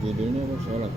Judulnya apa? Sholat.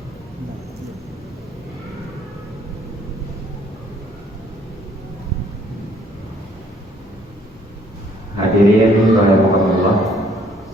Hadirin rahimakumullah,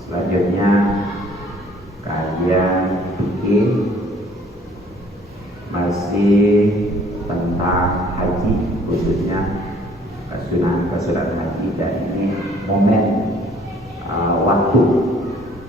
selanjutnya kajian fikih masih tentang haji, khususnya kesunahan haji, dan ini momen waktu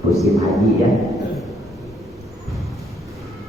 musim haji ya.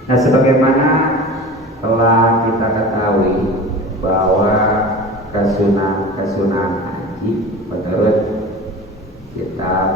Nah, sebagaimana telah kita ketahui bahwa kesunahan haji menurut kitab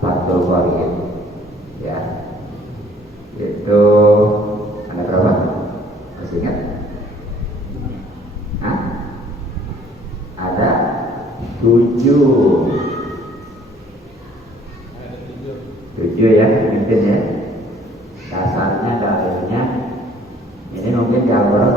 Fathul Qorib ya, itu ada berapa? Masih ingat? Hah? Ada 7 ya, mungkin ya. Dasarnya dalilnya ini mungkin di Al-Quran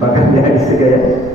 bahkan dari segala.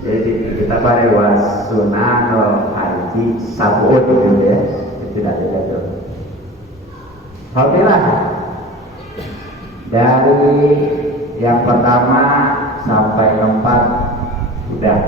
Jadi kita pada wasunanul haji sabun gitu ya, itu dalilnya tuh. Alhamdulillah, dari yang pertama sampai keempat sudah.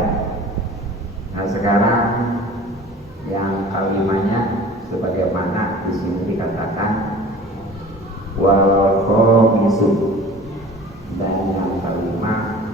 Nah, sekarang yang kelimanya sebagaimana di sini dikatakan wal khamisu, dan yang kelima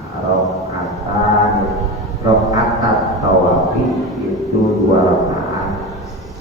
rokaatat tawafi, itu 2 rakaat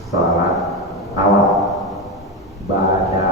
sholat tawaf ba'da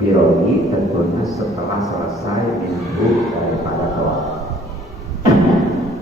firoghi, tentunya setelah selesai minggu daripada tawaf.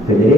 Jadi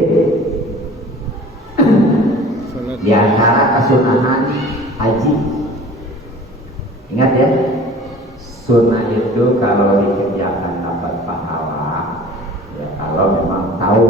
di antara kesunahan haji, ingat ya, sunnah itu kalau dikerjakan dapat pahala ya, kalau memang tahu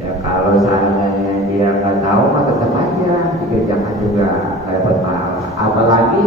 ya. Kalau seandainya dia nggak tahu mah tetap aja dikerjakan juga dapat pahala. Apalagi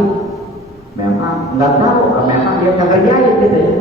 memang nggak tahu, memang dia nggak kerjain gitu ya,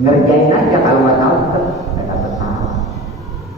ngerjain aja, kalau nggak tahu tetap nggak dapat pahala.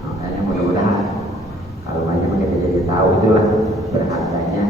Makanya mudah-mudahan kalau aja kita jadi tahu, itulah berharganya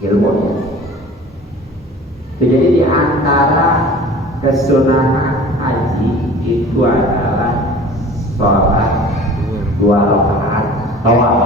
ilmu ya. Jadi di antara kesunahan haji itu adalah sholat 2 rakaat tawaf,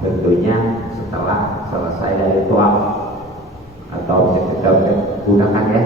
tentunya setelah selesai dari tawaf, atau kita gunakan ya,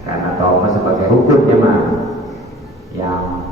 karena tawaf sebagai rukunnya mah yang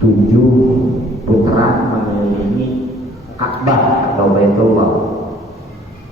7 putaran mengelilingi Ka'bah atau Baitullah.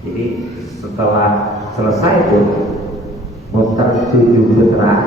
Jadi setelah selesai itu muter 7 putaran,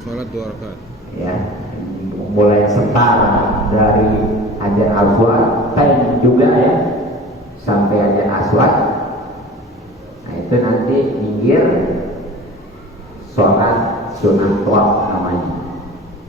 sholat 2 rakaat ya, mulai setar dari Hajar Aswad juga ya sampai Hajar Aswad. Nah, itu nanti minggir sholat sunnah tawaf namanya.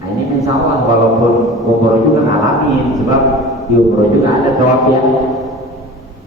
Nah, ini insya Allah walaupun umroh juga ngalamin, sebab di umroh juga ada tawaf ya,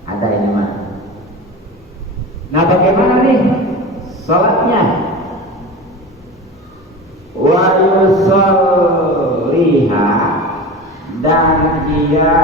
ada ini mah. Nah, bagaimana nih sholatnya? Wa yusolliha, dan dia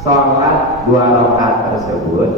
sholat 2 rakaat tersebut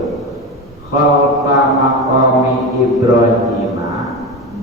khalfa maqami Ibrahim,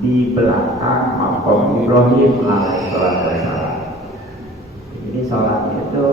di belakang maqam Ibrahim alaihi salatu wassalam. Jadi sholatnya itu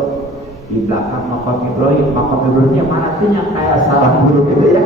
di belakang maqam Ibrahim. Maqam Ibrahimnya mana tuh, yang kayak sarang burung gitu ya,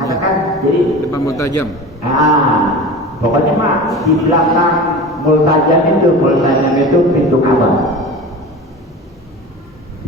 ada kan? Jadi depan multajam. Pokoknya mah di belakang multajam itu pintu Ka'bah.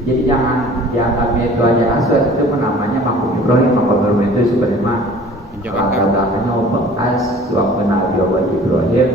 Jadi jangan dianggapnya itu aja Aswad, itu namanya maqam Ibrahim. Maqam Ibrahim itu sebenarnya latar belakangnya bekas waktu Nabi Ibrahim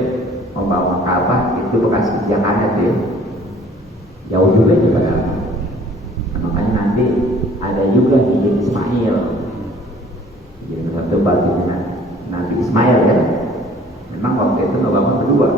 membangun Ka'bah, itu bekas pijakannya tuh ya. Jauh juga kan. Nah, makanya nanti ada juga di Ismail. Jadi satu bagian Nabi Ismail ya. Memang waktu itu ngebangun kedua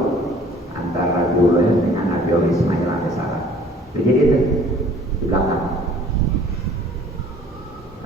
antara Ibrahim dengan Nabi Ismail alaihissalam. Jadi itu di belakang.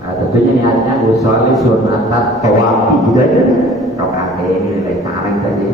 Tentunya niatnya usolli sunnatat tawafi gitu aja. Rakaat ini nilai tarik tadi.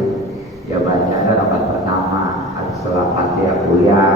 Ya baca ada rakaat pertama setelah Fatihah kuliah,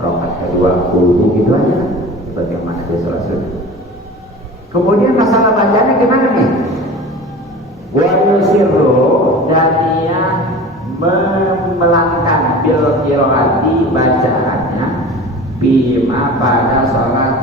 rakaat kedua kudu gitu aja. Bagaimana dia sholat sunnah. Kemudian masalah bacanya gimana nih? bil qiraati bacaannya bima pada sholat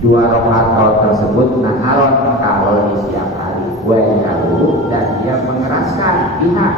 2 rakaat tersebut naharon kalau di siang hari wajahu dan dia mengeraskan pihak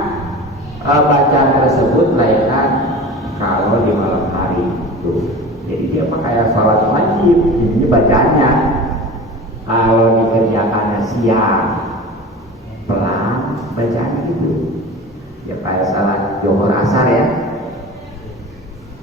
bacaan tersebut lainkan kalau di malam hari itu. Jadi dia kayak sholat wajib ini bacaannya. Kalau dikerjakannya siang pelan bacaannya gitu ya kayak salat Johor asar ya.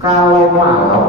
Kalau malam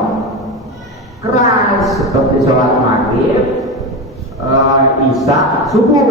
keras seperti sholat maghrib, isya, subuh.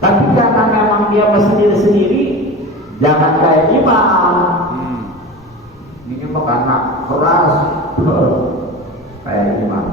Tapi karena memang dia sendiri-sendiri, jangan kayak imam. Ini mah karena keras kayak imam.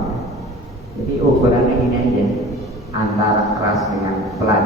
Jadi ukurannya ini aja, antara keras dengan pelan.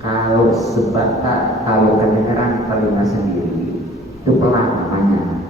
Kalau sebatas kalau kedengeran telinga sendiri itu pelan namanya.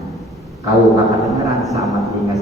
Kalau nggak kedengeran sama telinga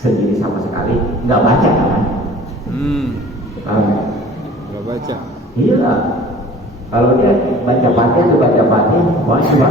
sendiri sama sekali nggak baca kan? Nggak baca. Iya. Kalau dia baca Fatihah itu baca Fatihah, wah coba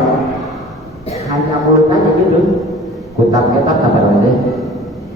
hanya mulut aja gitu, kutak-kutak kabar aja.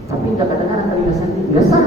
Tapi nggak kedengaran telinga sendiri, biasa.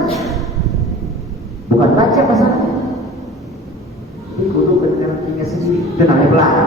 Bukan baca masalahnya. Ini kudu kedengaran telinga sendiri, itu namanya pelan.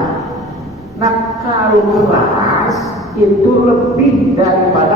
Nah kalau keras itu lebih daripada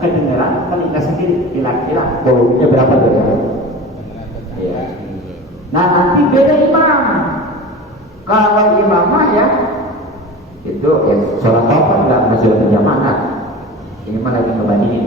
kedengaran telinga sendiri. Kira-kira volumenya berapa tuh? Ya. Nah nanti beda imam. Kalau imamah ya itu ya sholat apa enggak masuk berjamaah. Ini mah lagi ngebandingin.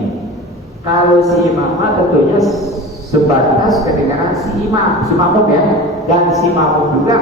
Kalau si imamah tentunya sebatas kedengaran si makmum ya, dan si makmum juga.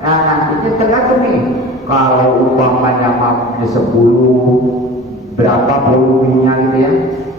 Nah nantinya tergantung nih. Kalau umpamanya makmumnya 10 berapa volumenya gitu ya.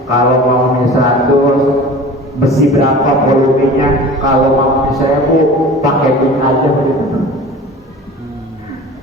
Kalau makmumnya 100 besi berapa volumenya. Kalau makmumnya 1000 pakai mic aja gitu.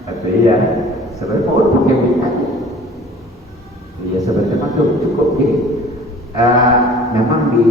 Atau iya sebenarnya mau pakai mic aja. Iya sebenarnya cukup jadi memang di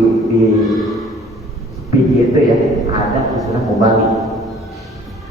speech itu ya ada istilah mubalik.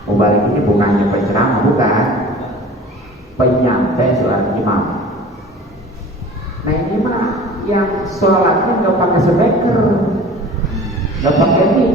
Mubalik ini bukannya penceramah, bukan, penyampai suara imam. Nah ini mah yang sholatnya nggak pakai speaker, nggak pakai mic,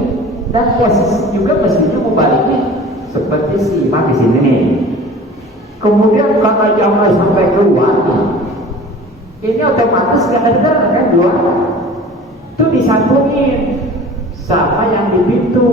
dan posisi juga mestinya mubaliknya seperti si imam di sini nih. Kemudian kalau jamaah sampai keluar, ini otomatis nggak ada kan dua, itu disambungin sama yang di pintu.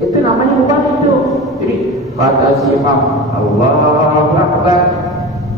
Itu namanya mubalik itu. Jadi kata si imam Allahu Akbar,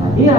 nah dia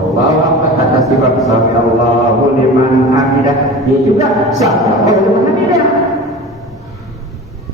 Allahu Akbar, kata si imam sami Allahu liman hamidah, dia juga sami Allahu liman hamidah.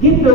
Gitu.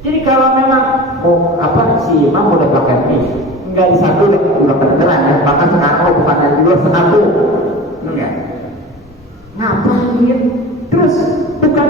Jadi kalau memang si imam udah pakai mic, nggak disatu udah kedengeran ya, bahkan sekarang bukannya dulu senatu, enggak. Ngapain? Terus bukan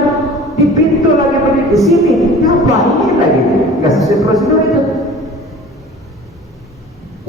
di pintu lagi berdiri di sini, ngapain lagi? Nggak sesuai prosedur itu.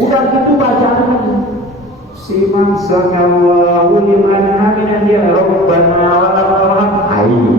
Udah gitu bacaan lagi. Si imam sallallahu liman hamidah ya rabbana wa lakal hamd.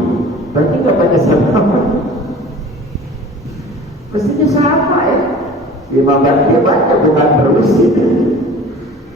Berarti nggak baca sama. Mestinya sama ya. Imam dia baca bukan berusin.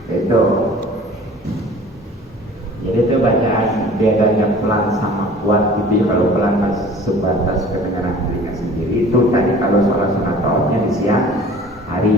Itu. Jadi itu bacaan bedanya pelan sama kuat gitu ya. Kalau pelan masih sebatas kedengaran telinga sendiri. Itu tadi kalau sholat sunat tarawihnya di siang hari.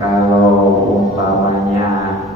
Kalau umpamanya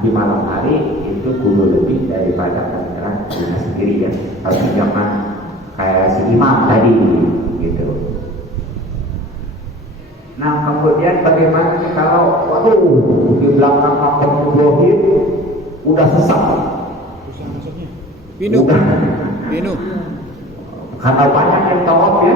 di malam hari itu kudu lebih daripada kedengaran telinga sendiri ya. Kalau zaman kayak si imam tadi gitu. Nah kemudian bagaimana kalau di belakang makam Ibrahim udah sesak, Pinu. karena banyak yang tawaf ya.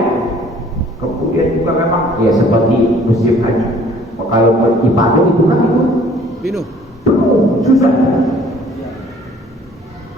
Kemudian juga memang ya seperti musim haji. Kalau ibadah itu kan itu Pinu. penuh susah.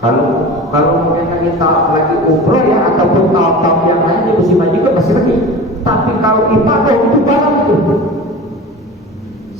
Kalau mungkin kita lagi umroh ya ataupun tawaf yang lain di musim haji juga masih lagi. Tapi kalau ibadah itu barang itu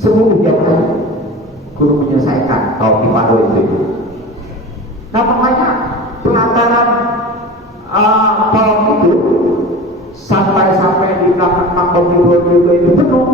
seluruh jamaah guru menyelesaikan tawaf ibadah itu. Nah makanya pelataran tawaf itu sampai di belakang makam Ibrahim itu penuh.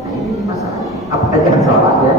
Nah ini masalahnya. apa aja sholat ya?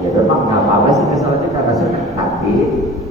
Ya memang nggak apa-apa sih sholatnya karena sunnah, tapi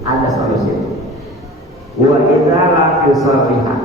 ada solusi. Wa idza lam yusalliha,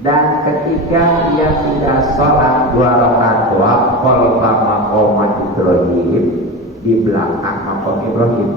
dan ketika ia tidak sholat 2 rakaat khalfa maqam Ibrahim, di belakang maqam Ibrahim,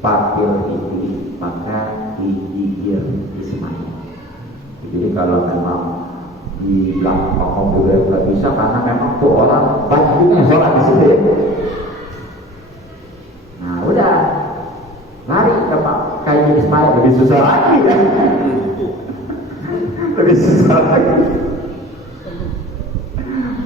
patil ini maka digigir Ismail. Jadi kalau memang di belakang maqam Ibrahim nggak bisa karena memang tuh orang banyak juga yang sholat di situ ya. Nah udah lari ke kayak Ismail, lebih susah lagi kan? Lebih susah lagi.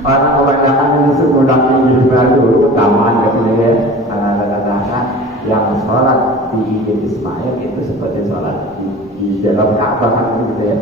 Orang kebanyakan itu udah Ismail dulu taman gitu ya, karena kata-kata yang sholat di Ismail itu seperti sholat di dalam Ka'bah kan gitu ya.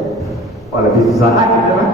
Oh lebih susah lagi gitu kan?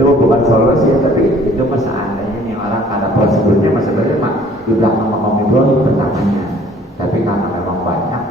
Itu bukan solusi ya, tapi itu seandainya nih orang ada prosedurnya sebenarnya mah di belakang makam Ibrahim pertamanya. Tapi karena memang banyak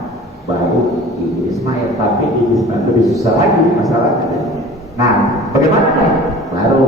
baru di Ismail, tapi di Ismail lebih susah lagi masalahnya. Nah, bagaimana nih? Baru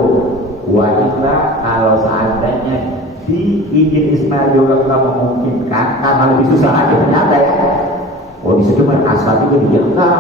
wajiblah kalau seandainya di izin Ismail juga nggak memungkinkan karena lebih susah lagi ternyata ya. Oh di situ mah asal juga dia enggak.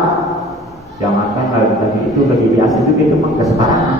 Jangankan lagi itu lebih biasa juga itu mah kesebarangan.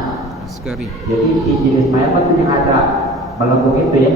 Sekali. Jadi izin Ismail itu yang ada melengkung itu ya,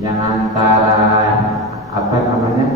yang antara apa namanya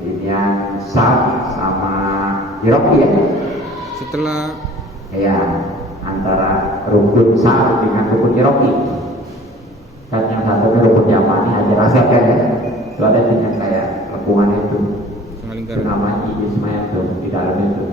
ini yang Sam sama Iroki ya. Setelah Ya antara rukun Sam dengan rukun Iroki. Kan yang satunya rukun Yamani aja rasakan ya. Itu ada yang kayak lengkungan itu. Itu namanya Ismail tuh di dalam itu.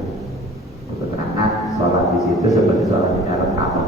Keterangan sholat di situ seperti sholat di dalam Ka'bah.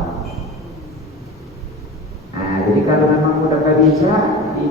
Nah, jadi kalau memang udah gak bisa di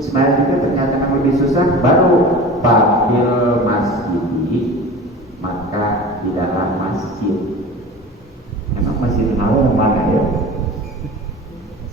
Ismail itu ternyata kan lebih susah, baru fadil masjid, maka di dalam masjid. Emang masjid Nawawi mana ya?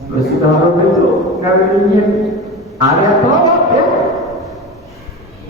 Masjid Nawawi itu ngalihin area tawaf ya.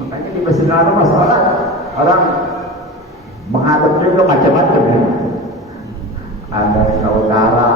Makanya di Masjid Nawawi sholat orang menghadap juga macam-macam ya. Ada ke utara,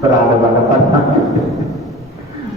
berhadapan-hadapan.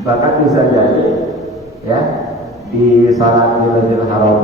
Bahkan bisa jadi ya di salat Masjidil Haram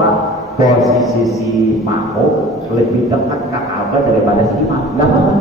posisi si makmum lebih dekat ke Ka'bah daripada si imam. Enggak apa-apa.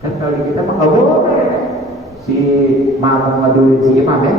Kan kalau kita mah nggak boleh si makmum ngeduin si imam ya.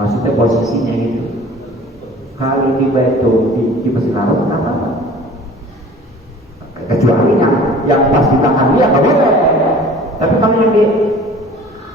Maksudnya posisinya gitu. Kalau tiba itu di Masjid Haram nggak apa-apa. Kecuali yang pas di tangan dia nggak boleh. Tapi kalau yang di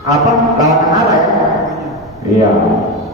apa lawan arah ya, iya.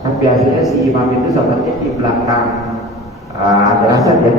Kan biasanya si imam itu sepertinya di belakang madrasah ya,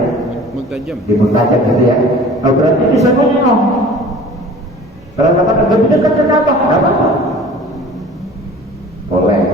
di muntajam gitu ya. Nah berarti di sana no. Kalau katakan lebih dekat ke Ka'bah, nggak apa-apa. Boleh.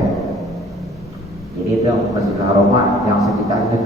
Jadi itu Masjid Haram yang sekitarnya.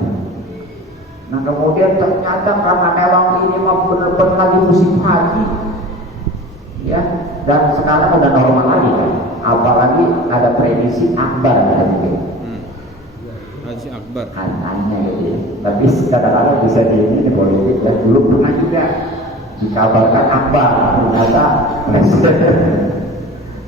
Nah kemudian ternyata karena memang ini mah benar-benar lagi musim haji, ya, dan sekarang udah normal lagi kan, apalagi ada prediksi akbar gitu. Haji akbar. Katanya gitu ya. Tapi kadang-kadang bisa di ini politik ya. Dulu pernah juga dikabarkan akbar, ternyata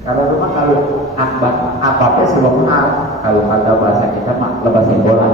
kalau rumah kalau akbar apa-apa semua benar. Kalau kata bahasa kita mah lepas bola.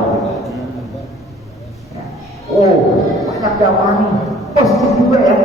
Ya. Oh banyak jamaah nih, positif juga ya.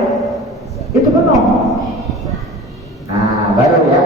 Itu benar. Nah baru ya.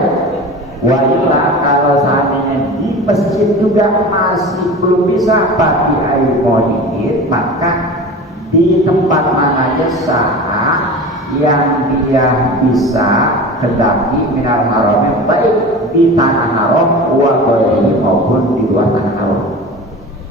Wajiblah kalau seandainya di masjid juga masih belum bisa pakai air modin, maka di tempat mananya sah yang dia bisa hendaki minal haram, baik di tanah haram maupun di luar tanah haram.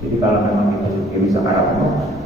Jadi kalau memang kita bisa kayak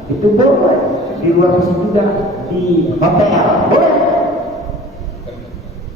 itu boleh di luar masjid juga, di hotel boleh.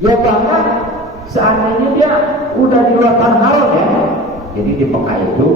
Ya bahkan seandainya dia udah di luar tanah haram ya. Jadi di Mekah itu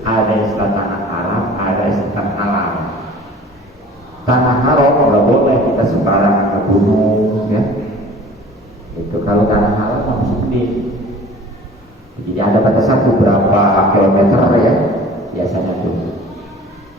ada istilah tanah haram, ada istilah halal. Tanah haram nggak boleh kita sembarangan ke gunung ya. Itu kalau tanah halal masih gede. Jadi ada batasan beberapa kilometer ya biasanya tuh.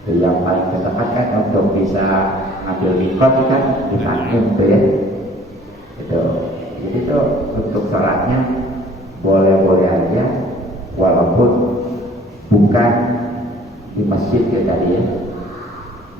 Jadi yang paling terdekat kan untuk bisa ngambil mikot kan di kampung tuh ya. Itu. Jadi tuh untuk sholatnya boleh-boleh aja walaupun bukan di masjid ya tadi ya.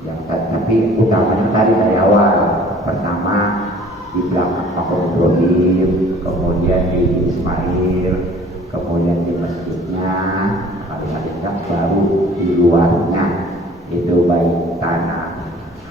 Yang tapi utamanya tadi dari awal pertama di belakang makam Ibrahim, kemudian di Ismail, kemudian di masjidnya, paling baru di luarnya itu baik tanah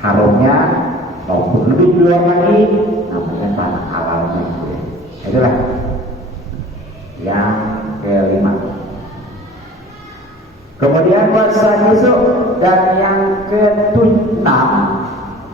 haramnya maupun lebih luar lagi namanya tanah halalnya gitu ya. Itulah yang kelima. Kemudian puasa Yusuf dan yang ke-6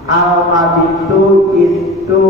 al-mabitu itu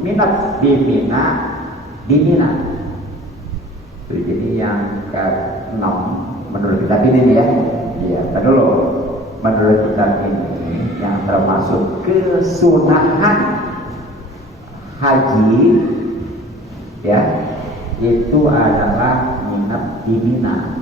minat di Mina. Jadi yang ke-6 menurut kita ini ya. Iya, dulu menurut kita ini yang termasuk kesunahan haji ya, itu adalah minat di Mina.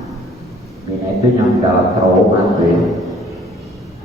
Mina itu yang dalam trauma tuh ya.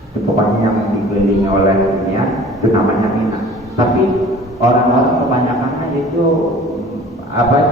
Itu pokoknya yang dikelilingi oleh dunia itu namanya Mina. Tapi orang-orang kebanyakannya itu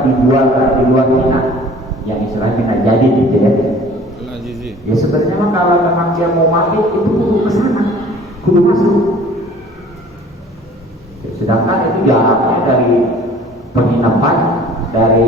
dijual di luar Mina, yang istilahnya Mina jadi gitu ya. Ya sebenarnya mah kalau memang dia mau mati itu kudu ke sana, kudu masuk. Sedangkan itu jaraknya dari penginapan dari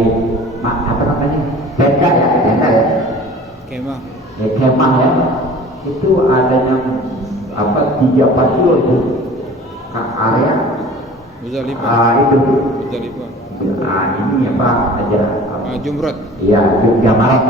tenda ya. Kemah. Ya kemah ya. Itu adanya 3-4 kilo itu ke area. Muzdalifah. Itu. Muzdalifah. Ini apa aja? Jumrat. Iya, Jamarat.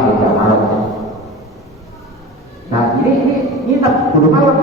Nah ini nginep kudu malam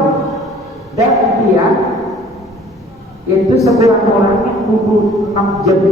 dan dia itu sekurang-kurangnya kudu 6 jam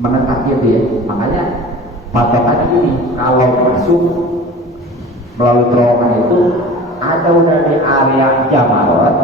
menetap itu ya. Makanya patokannya gini, kalau masuk melalui terowongan itu ada udah di area Jamarat,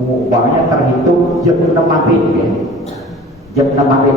umpamanya terhitung jam 6 maghrib ya. Jam 6 maghrib.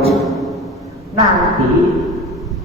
Nanti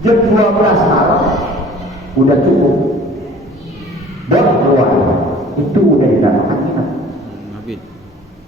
jam 12 malam udah cukup. Boleh keluar. Itu udah dinamakan minat.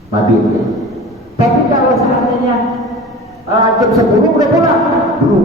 Mabit ya. Tapi kalau seandainya jam 10 udah pulang, belum.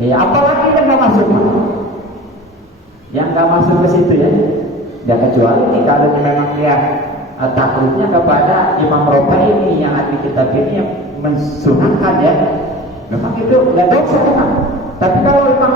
Apalagi yang nggak masuk, yang nggak masuk ke situ ya. Ya kecuali nih kalau memang dia takluknya kepada Imam Rokai ini yang ahli kitab ini yang mensunahkan ya. Memang itu nggak dosa kan. Tapi kalau memang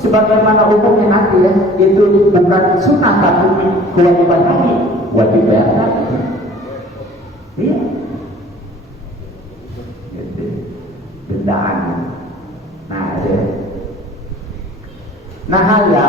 sebagaimana umumnya nanti ya, itu bukan sunnah tapi kewajiban lagi, wajib bayar lagi. Iya. Gitu. Dendaan. Nah, ya. Nah, ya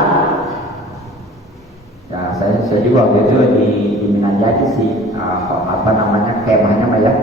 saya juga waktu itu di Mina Jadi sih, kemahnya mah ya.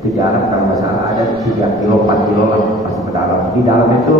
Itu jarak kalau nggak salah ada 3 kilo 4 kilo lah masuk ke dalam. Di dalam itu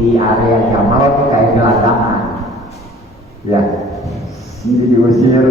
di area Jamarat kayak gelandangan. Ya, sini diusir,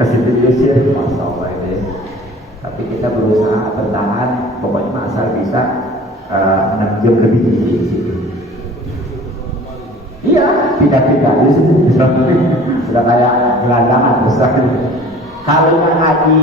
ke situ diusir, masya Allah ini. Tapi kita berusaha bertahan, pokoknya asal bisa 6 jam lebih di situ. Iya, tidak di situ sudah kayak gelandangan besar. Kalau yang haji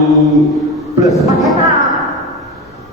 plus mah enak.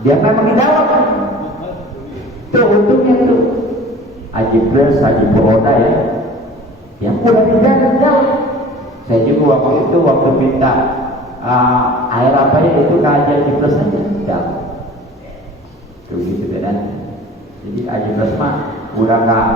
Dia memang di dalam. Tuh untungnya tuh. Haji plus, haji beroda ya. Yang udah di dalam. Saya juga waktu minta air apa ya itu ke haji plus aja. Dalam. Tuh gitu kan. Jadi haji plus mah udah nggak.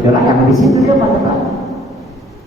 Itulah yang di situ dia mah tetap.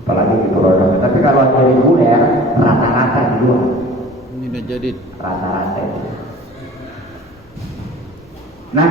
Apalagi di beroda. Tapi kalau haji reguler rata-rata di luar. Ini jadi Rata-rata. Nah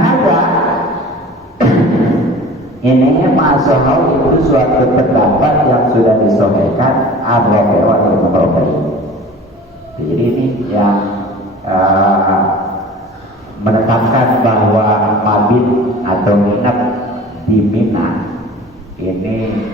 ini masalah itu suatu pendapat yang sudah disohhikan Ar-Rafi'i wa Al-Rafi'i. Jadi ini yang menetapkan bahwa mabit atau minat di Mina ini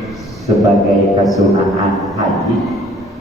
sebagai kesunahan haji.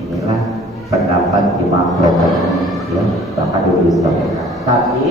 Inilah pendapat Imam Rafi'i ya, bahkan disohhikan. Tapi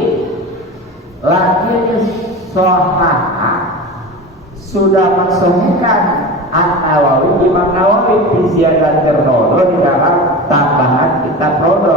lagi Sohah sudah mensohhikan An-Nawawi, Imam Nawawi di ziyadah ternodo di dalam tambahan kitab rodo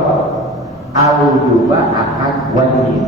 al-wujuba akan wajib.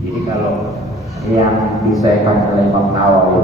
Jadi kalau yang disahkan oleh Imam Nawawi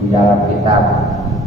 di dalam kitab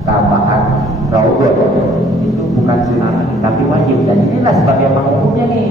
tambahan rodo itu bukan sunat tapi wajib, dan inilah sebagai hukumnya nih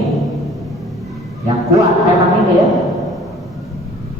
yang kuat memang ini ya.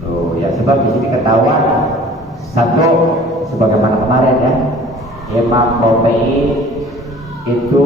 Tuh ya, sebab di sini ketahuan satu sebagaimana kemarin ya, Imam Syafi'i itu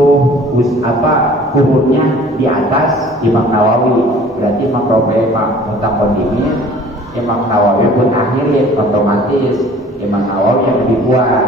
kuburnya di atas Imam Nawawi, berarti Imam Syafi'i mutaqaddimin, Imam Nawawi pun akhirin, otomatis Imam Nawawi yang lebih kuat.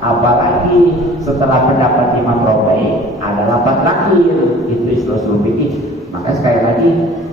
Apalagi setelah pendapat Imam Syafi'i adalah terakhir, itu usul fikih. Maka sekali lagi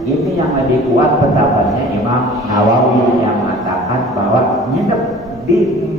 ini yang lebih kuat pendapatnya Imam Nawawi yang mengatakan bahwa nginep di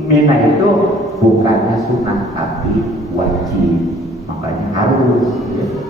Mina itu bukannya sunnah tapi wajib, makanya harus gitu.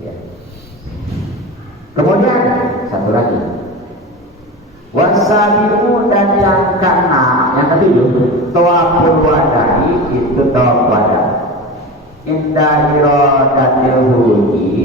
Ya. Kemudian satu lagi, wasabiu, dan yang keenam, yang ketujuh, tawaful wada'i, itu tawaf wada. Indah iradatil huji,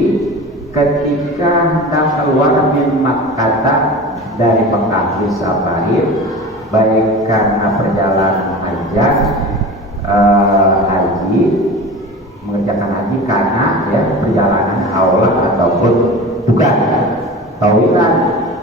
ketika hendak keluar min Makkah, dari Mekah safarin, baik karena perjalanan haji, mengerjakan haji karena ya perjalanan awal ataupun bukan tawilan,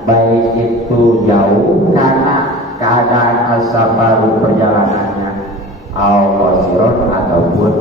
baik itu jauh karena keadaan safaru perjalanannya al-qasirun ataupun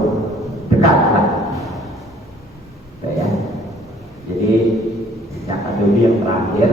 dekat lah ya. Jadi yang kedua yang terakhir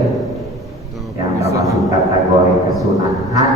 yang termasuk kategori kesunahan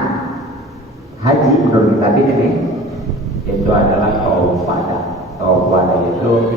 haji menurut kita ini itu adalah tawaf wada. Tawaf wada itu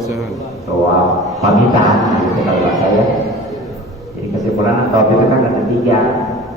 tawaf pamitan gitu kalau bahasa saya. Jadi kesimpulan tawaf itu kan ada tiga,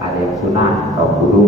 ada yang sunah, tawaf kudu,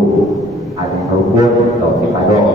ada yang rukun, tawaf ifadah,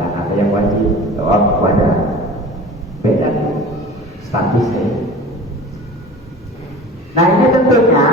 dan ada yang wajib, tawaf wada. Beda statusnya. Nah ini tentunya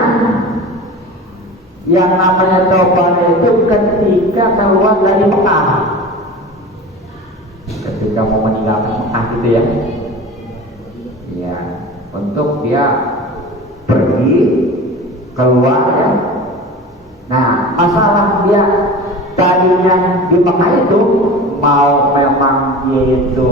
yang namanya tawaf itu ketika keluar dari Mekah, ketika mau meninggalkan Mekah gitu ya. Ya, untuk dia pergi keluar ya. Nah, masalah dia tadinya di Mekah itu mau memang dia itu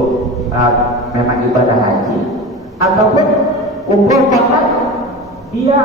memang ibadah haji ataupun umroh, bahkan dia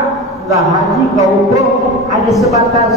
nggak haji nggak umroh, ada sebatas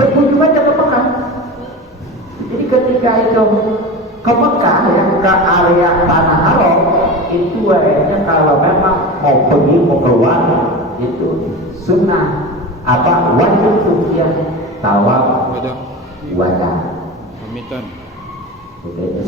berkunjung aja ke Mekah. Jadi ketika itu ke Mekah ya, ke area tanah haram itu akhirnya kalau memang mau pergi mau keluar itu sunnah wajib dia tawaf wada pamitan.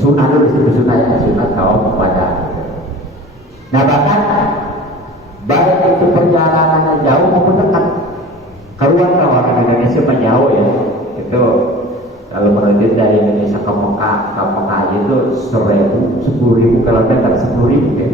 Sunnah dulu disebut sunnah ya, sunnah tawaf wada. Nah bahkan baik itu perjalanan jauh maupun dekat, keluar orang Indonesia jauh ya, itu kalau menurut dari Indonesia ke Mekah itu 10.000 kalau dekat 10.000 ya,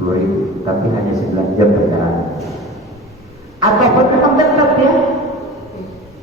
10.000, tapi hanya 9 jam perjalanan. Ataupun memang dekat ya,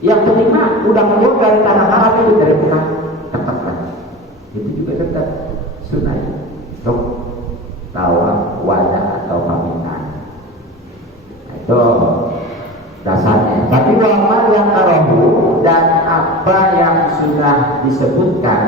yang kelima udah keluar dari tanah haram itu dari Mekah dekat lah, itu juga dekat sunnah untuk tawaf wada atau pamitan. Nah, itu dasarnya. Tapi wama yang karahu, dan apa yang sudah disebutkan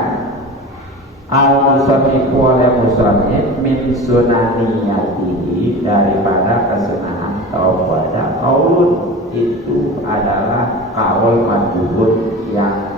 al-musannifu oleh musannif min sunaniyatihi, daripada kesunahan tawaf wada, qaulun, itu adalah qaul madhubun yang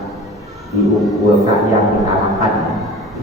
diunggulkan, yang dikalahkan.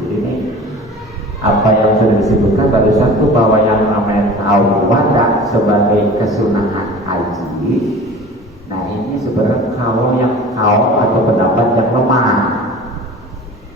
Jadi ini apa yang sudah disebutkan barusan itu, bahwa yang namanya tawaf wada sebagai kesunahan haji. Nah ini sebenarnya kaul atau pendapat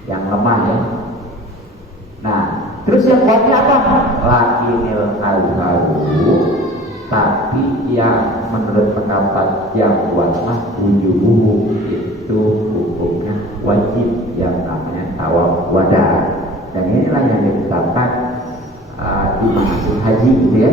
yang lemah ya. Nah terus yang kuatnya apa? Lakinil al-haru, tapi yang menurut pendapat yang kuat wujubuhu, itu hukumnya wajib yang namanya tawaf wada. Dan inilah yang ditetapkan di manasik haji gitu ya.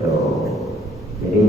Tuh. Jadi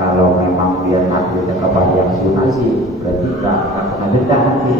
kalau memang dia takutnya kepada yang sunnah sih berarti nggak kena dendam nanti.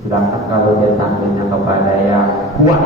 Sedangkan kalau dia tampilnya kepada yang kuat,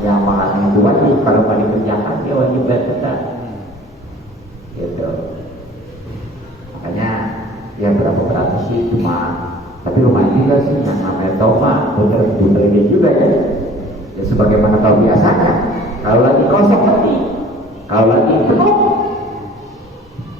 yang mengalami itu wajib. Kalau paling berjahat dia wajib bayar dendam. Gitu. Makanya ya berapa sih cuma, tapi lumayan juga sih yang namanya taubat, bener-bener dia juga ya. Ya sebagaimana kau biasanya, kalau lagi kosong hati, kalau lagi penuh.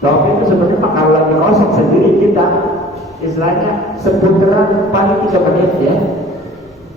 Taubat itu sebenarnya kalau lagi kosong sendiri kita, istilahnya seputaran paling 3 menit ya.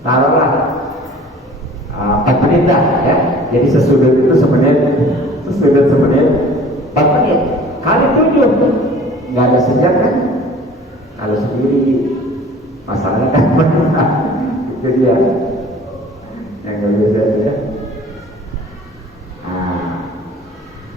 Taruhlah 4 menit dah ya. Jadi sesudah itu semenit, 4 menit. Kali 7 nggak ada sejak kan? Kalau sendiri masalahnya kan itu dia yang nggak bisa ya.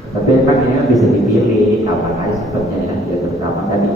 Tapi kan ini bisa dipilih kapan aja sebenarnya ya, terutama tadi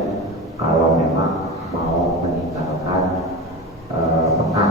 kalau memang mau meninggalkan pekan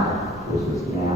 khususnya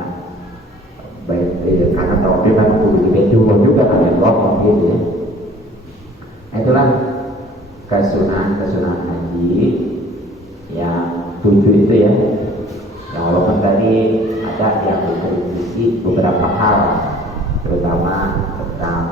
baik karena taubat kan kudu dulu juga kan yang ngomong gitu ya. Itulah kesunahan haji yang 7 itu ya. Yang walaupun tadi ada yang mengkritisi beberapa hal, terutama tentang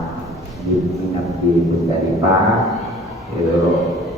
menginap di Muzdalifah.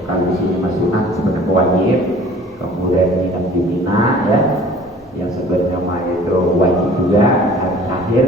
Kalau di sini sunat sebenarnya wajib, kemudian menginap di Mina ya, yang sebenarnya itu wajib juga. Dan terakhir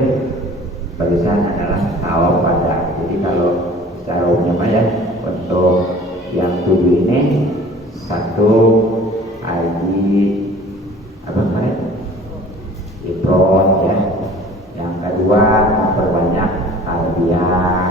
barusan adalah tawaf pada. Jadi kalau secara umumnya ya, untuk yang 7 ini, 1 haji apa namanya? Ifrad ya. Yang kedua memperbanyak talbiyah.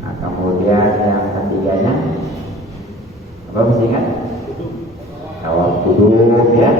Nah, kemudian yang ketiganya apa mesti ingat? Tawaf qudum ya.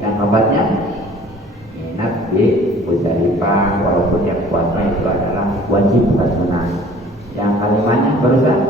Yang keempatnya minat di Muzdalifah, walaupun yang kuatnya itu adalah wajib bukan sunah. Yang kelimanya barusan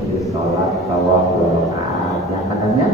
jadi sholat tawaf 2 rakaat. Yang katanya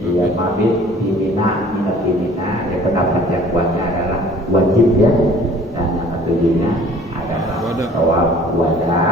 iya mabit di Mina, minat di Mina. Ya pendapat yang kuatnya adalah wajib ya. Dan yang ketujuhnya adalah tawaf wada.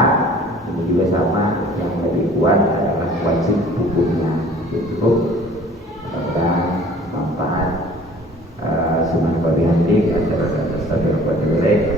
Ini juga sama, yang lebih kuat adalah wajib hukumnya. Cukup mudah-mudahan manfaat. Sunan Kodihantik.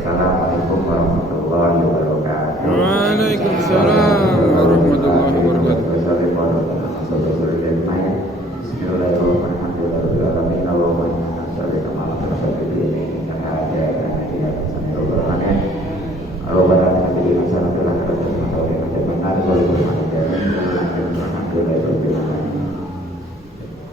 Assalamualaikum warahmatullahi wabarakatuh. Waalaikumsalam warahmatullahi wabarakatuh. Bismillahirrahmanirrahim.